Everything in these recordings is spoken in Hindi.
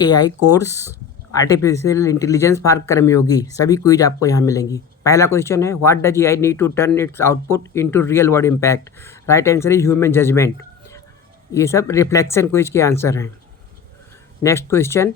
AI course, artificial intelligence for Karmayogi, सभी क्विज आपको यहाँ मिलेंगी। पहला क्वेश्चन है, what does AI need to turn its output into real world impact? Right answer is human judgment. ये सब रिफ्लेक्शन क्विज के आंसर हैं। Next question,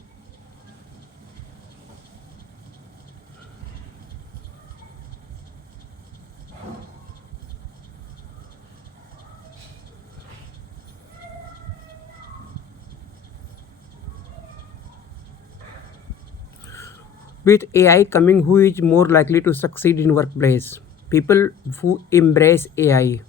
with AI coming, who is more likely to succeed in workplace? People who embrace AI.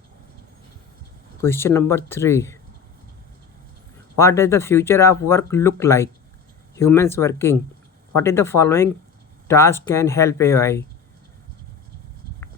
Question number 3. What does the future of work look like? Humans working. What is the following task can help AI?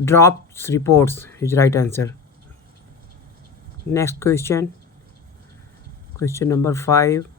Drops reports is right answer. Next question. Question number 5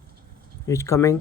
is coming.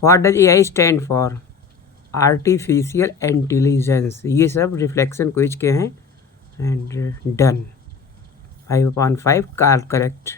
What does AI stand for? Artificial intelligence. ये सब रिफ्लेक्शन क्विज के हैं एंड डन। 5/5 car correct.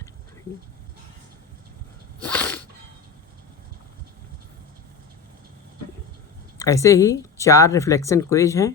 ऐसे ही 4 रिफ्लेक्शन क्विज हैं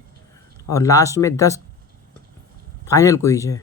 और लास्ट में 10 फाइनल क्विज है।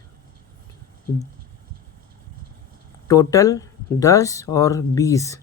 टोटल 10 और 20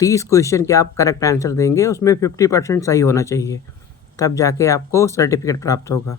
30 क्वेश्चन के आप करेक्ट आंसर देंगे, उसमें 50% सही होना चाहिए, तब जाके आपको सर्टिफिकेट प्राप्त होगा।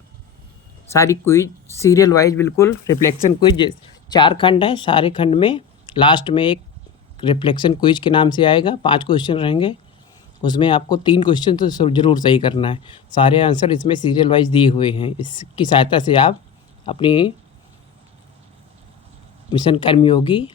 सारी क्विज सीरियल वाइज बिल्कुल रिफ्लेक्शन क्विज 4 खंड है, सारे खंड में लास्ट में एक रिफ्लेक्शन क्विज के नाम से आएगा। 5 क्वेश्चन रहेंगे, उसमें आपको 3 क्वेश्चन तो ज़रूर सही करना है। सारे आंसर इसमें सीरियल वाइज दिए हुए हैं, इसकी सहायता से आप अपनी मिशन कर्मयोगी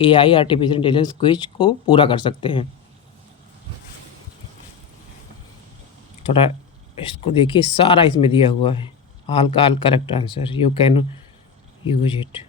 एआई आर्टिफिशियल इंटेलिजेंस क्विज को पूरा कर सकते हैं। थोड़ा इसको देखिए, सारा इसमें दिया हुआ है, ऑल का all correct answer, you can use it.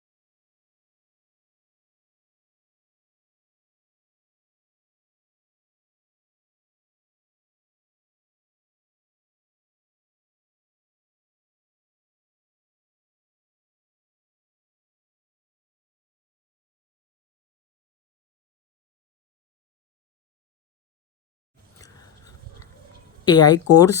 AI course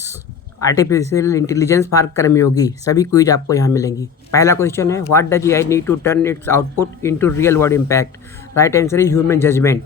artificial intelligence for Karmayogi, सभी क्विज आपको यहाँ मिलेंगी। पहला क्वेश्चन है, what does AI need to turn its output into real world impact? Right answer is human judgment.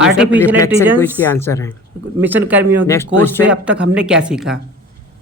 Artificial intelligence के आंसर हैं। मिशन कर्मयोगी कोर्स से अब तक हमने क्या सीखा?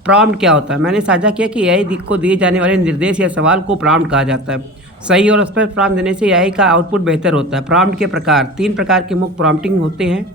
प्रॉम्प्ट क्या होता है? मैंने साझा किया कि AI को दिए जाने वाले निर्देश या सवाल को प्रॉम्प्ट कहा जाता है। सही और स्पष्ट प्रॉम्प्ट देने से AI का आउटपुट बेहतर होता है। प्रॉम्प्ट के प्रकार, 3 प्रकार के मुख्य प्रॉम्प्टिंग होते हैं।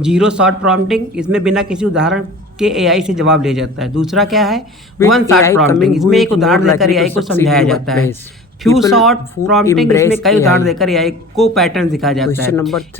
जीरो शॉट प्रॉम्प्टिंग, इसमें बिना किसी उदाहरण के AI से जवाब ले जाता है। दूसरा क्या है? वन शॉट प्रॉम्प्टिंग, इसमें एक उदाहरण देकर AI को समझाया जाता है। फ्यू शॉट प्रॉम्प्टिंग, इसमें कई उदाहरण देकर AI को पैटर्न सिखाया जाता है।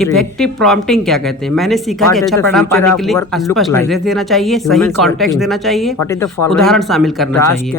इफेक्टिव प्रॉम्प्टिंग क्या कहते हैं? मैंने सीखा कि अच्छा परिणाम पाने के लिए स्पष्ट निर्देश देना चाहिए, सही कॉन्टेक्स्ट देना चाहिए, उदाहरण शामिल करना चाहिए।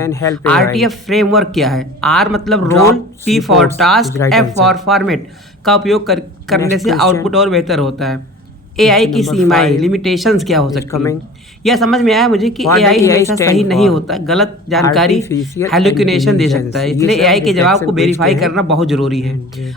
RTF फ्रेमवर्क क्या है? R मतलब role, T for task, F for format का उपयोग करने से आउटपुट और बेहतर होता है। AI की सीमाएं, लिमिटेशंस क्या हो सकती हैं? यह समझ में आया मुझे कि AI हमेशा सही नहीं होता, गलत जानकारी हेलुसिनेशन दे सकता है, इसलिए AI के जवाब को वेरीफाई करना बहुत जरूरी है।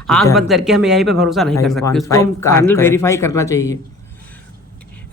आंख बंद करके हम AI पे भरोसा नहीं कर सकते, उसको हम फाइनल वेरीफाई करना चाहिए।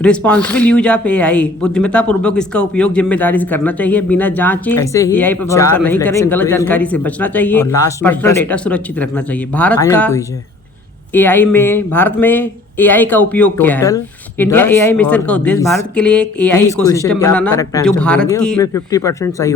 रिस्पॉन्सिबल यूज ऑफ AI, बुद्धिमत्ता पूर्वक इसका उपयोग जिम्मेदारी से करना चाहिए, बिना जांचे AI पर भरोसा नहीं करें, गलत जानकारी से बचना चाहिए, पर्सनल डेटा सुरक्षित रखना चाहिए। भारत में AI का उपयोग क्या है? इंडिया AI मिशन का उद्देश्य भारत के लिए एक AI इकोसिस्टम बनाना, जो भारत की 50% सही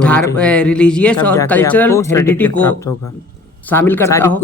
रिलीजियस और कल्चरल हेरिडिटी को शामिल करता हो।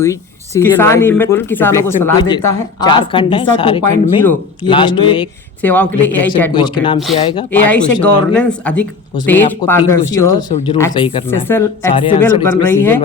किसान मित्र किसानों को सलाह देता है। झारखंड 2.0 ये रेलवे सेवाओं के लिए AI चैटबॉट के नाम से आएगा। AI से गवर्नेंस अधिक तेज, पारदर्शी और एक्सेसिबल बन रही है।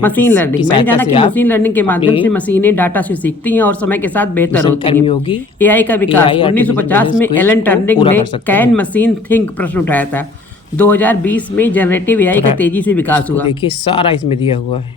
मशीन लर्निंग, मैंने जाना कि मशीन लर्निंग के माध्यम से मशीनें डाटा से सीखती हैं और समय के साथ बेहतर होती हैं। AI का विकास 1950 में एलन टर्निंग ने कैन मशीन थिंक प्रश्न उठाया था। 2020 में जनरेटिव AI का तेजी से विकास हुआ। देखिए सारा इसमें दिया हुआ है।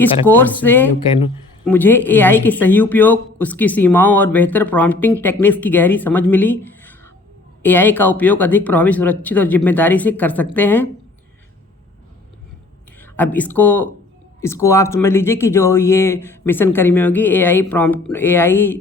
इस कोर्स से मुझे AI के सही उपयोग, उसकी सीमाओं और बेहतर प्रॉम्प्टिंग टेक्निक्स की गहरी समझ मिली। AI का उपयोग अधिक प्रभावी, सुरक्षित और जिम्मेदारी से कर सकते हैं। अब इसको आप समझ लीजिए कि जो ये मिशन कर्मयोगी AI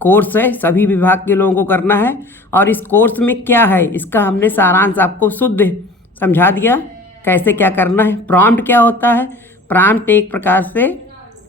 कोर्स है, सभी विभाग के लोगों को करना है। और इस कोर्स में क्या है, इसका हमने सारांश आपको शुद्ध समझा दिया, कैसे क्या करना है। प्रॉम्प्ट क्या होता है? प्रॉम्प्ट एक प्रकार से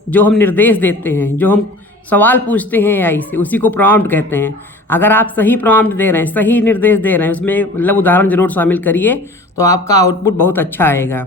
जो हम निर्देश देते हैं, जो हम सवाल पूछते हैं AI से, उसी को प्रॉम्प्ट कहते हैं। अगर आप सही प्रॉम्प्ट दे रहे हैं, सही निर्देश दे रहे हैं, उसमें मतलब उदाहरण जरूर शामिल करिए, तो आपका आउटपुट बहुत अच्छा आएगा।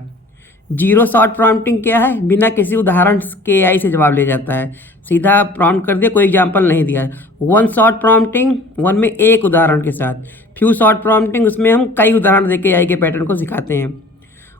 जीरो शॉट प्रॉम्प्टिंग क्या है? बिना किसी उदाहरण के AI से जवाब ले जाता है, सीधा प्रॉम्प्ट कर दिया, कोई एग्जाम्पल नहीं दिया। वन शॉट प्रॉम्प्टिंग, वन में एक उदाहरण के साथ। फ्यू शॉट प्रॉम्प्टिंग, उसमें हम कई उदाहरण देके AI के पैटर्न को सिखाते हैं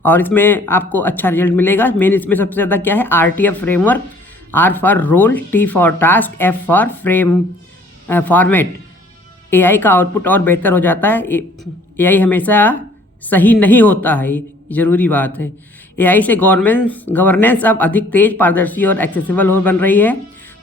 और इसमें आपको अच्छा रिजल्ट मिलेगा। मेन इसमें सबसे ज़्यादा क्या है? RTF framework, R for role, T for task, F for format. AI का आउटपुट और बेहतर हो जाता है। AI हमेशा सही नहीं होता है, ज़रूरी बात है। AI से गवर्नेंस अब अधिक तेज, पारदर्शी और एक्सेसिबल हो बन रही है।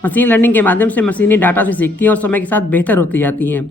मशीन लर्निंग के माध्यम से मशीनें डाटा से सीखती हैं और समय के साथ बेहतर होती जाती हैं।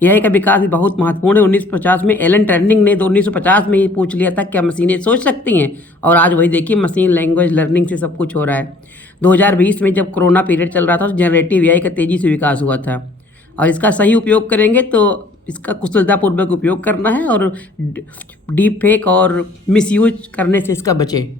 AI का विकास भी बहुत महत्वपूर्ण है। 1950 में एलन टर्निंग ने 1950 में ही पूछ लिया था क्या मशीनें सोच सकती हैं, और आज वही देखिए, मशीन लैंग्वेज लर्निंग से सब कुछ हो रहा है। 2020 में जब कोरोना पीरियड चल रहा था तो जनरेटिव AI का तेज़ी से विकास हुआ था, और इसका सही उपयोग करेंगे तो इसका कुशलतापूर्वक उपयोग करना है और डीप फेक और मिसयूज करने से इसका बचें।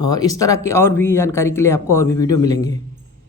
और इस तरह की और भी जानकारी के लिए आपको और भी वीडियो मिलेंगे।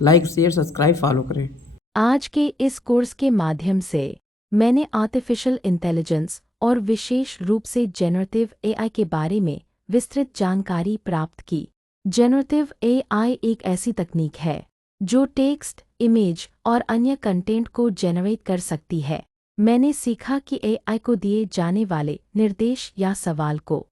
लाइक, शेयर, सब्सक्राइब, फॉलो करें। आज के इस कोर्स के माध्यम से मैंने आर्टिफिशियल इंटेलिजेंस और विशेष रूप से जेनरेटिव AI के बारे में विस्तृत जानकारी प्राप्त की। जेनरेटिव AI एक ऐसी तकनीक है जो टेक्स्ट, इमेज और अन्य कंटेंट को जेनरेट कर सकती है। मैंने सीखा कि AI को दिए जाने वाले निर्देश या सवाल को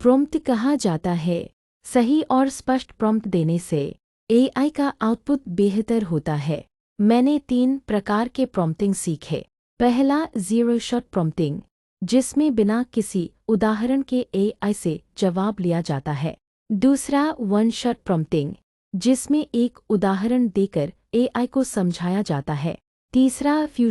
प्रॉम्प्ट कहा जाता है। सही और स्पष्ट प्रॉम्प्ट देने से AI का आउटपुट बेहतर होता है। मैंने 3 प्रकार के प्रॉम्प्टिंग सीखे। पहला, जीरो शॉट प्रॉम्प्टिंग, जिसमें बिना किसी उदाहरण के AI से जवाब लिया जाता है। दूसरा, वन शॉट प्रॉम्प्टिंग, जिसमें एक उदाहरण देकर AI को समझाया जाता है। तीसरा, फ्यू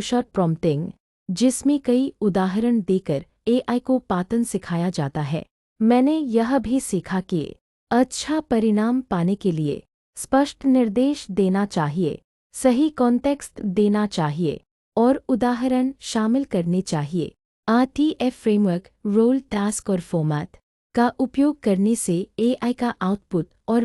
शॉट प्रॉम्प्टिंग, जिसमें कई उदाहरण देकर AI को पैटर्न सिखाया जाता है। मैंने यह भी सीखा कि अच्छा परिणाम पाने के लिए स्पष्ट निर्देश देना चाहिए, सही कॉन्टेक्स्ट देना चाहिए और उदाहरण शामिल करने चाहिए। RTF फ्रेमवर्क, रोल, टास्क और फॉर्मेट का उपयोग करने से AI का आउटपुट और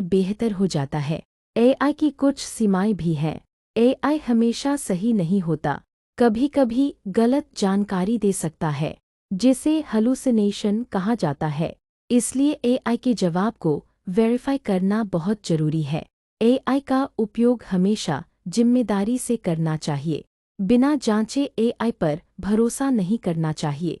बेहतर हो जाता है। AI की कुछ सीमाएं भी हैं। AI हमेशा सही नहीं होता, कभी-कभी गलत जानकारी दे सकता है, जिसे हेलुसिनेशन कहा जाता है। इसलिए AI के जवाब को वेरीफाई करना बहुत जरूरी है। AI का उपयोग हमेशा जिम्मेदारी से करना चाहिए। बिना जांचे AI पर भरोसा नहीं करना चाहिए।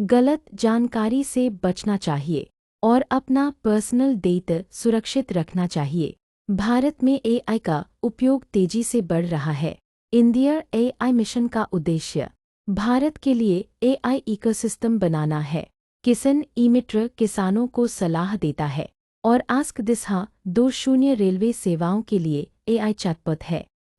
गलत जानकारी से बचना चाहिए और अपना पर्सनल डेटा सुरक्षित रखना चाहिए। भारत में AI का उपयोग तेजी से बढ़ रहा है। इंडिया AI मिशन का उद्देश्य भारत के लिए AI इकोसिस्टम बनाना है। किसान ई-मित्र किसानों को सलाह देता है और आस्क दिशा 20 रेलवे सेवाओं के लिए AI चैटबॉट है।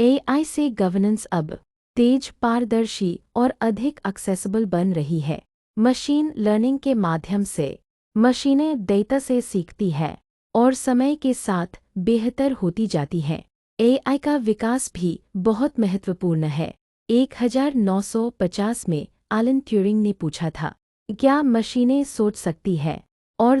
AI से गवर्नेंस अब तेज, पारदर्शी और अधिक एक्सेसिबल बन रही है। मशीन लर्निंग के माध्यम से मशीनें डेटा से सीखती है और समय के साथ बेहतर होती जाती हैं। AI का विकास भी बहुत महत्वपूर्ण है। 1950 में एलन ट्यूरिंग ने पूछा था, क्या मशीनें सोच सकती है? और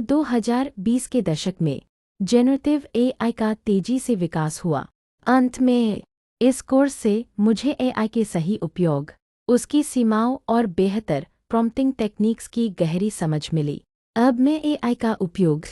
2020 के दशक में जेनरेटिव AI का तेजी से विकास हुआ। अंत में इस कोर्स से मुझे AI के सही उपयोग, उसकी सीमाओं और बेहतर प्रॉम्प्टिंग टेक्निक्स की गहरी समझ मिली। अब मैं AI का उपयोग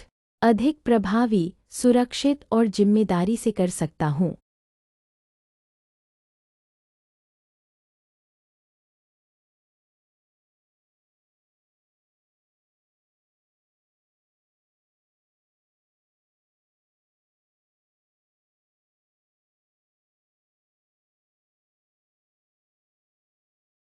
अधिक प्रभावी, सुरक्षित और जिम्मेदारी से कर सकता हूँ।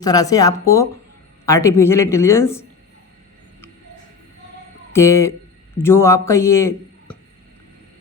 इस तरह से आपको आर्टिफिशियल इंटेलिजेंस के जो आपका ये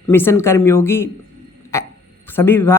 मिशन कर्मयोगी सभी विभाग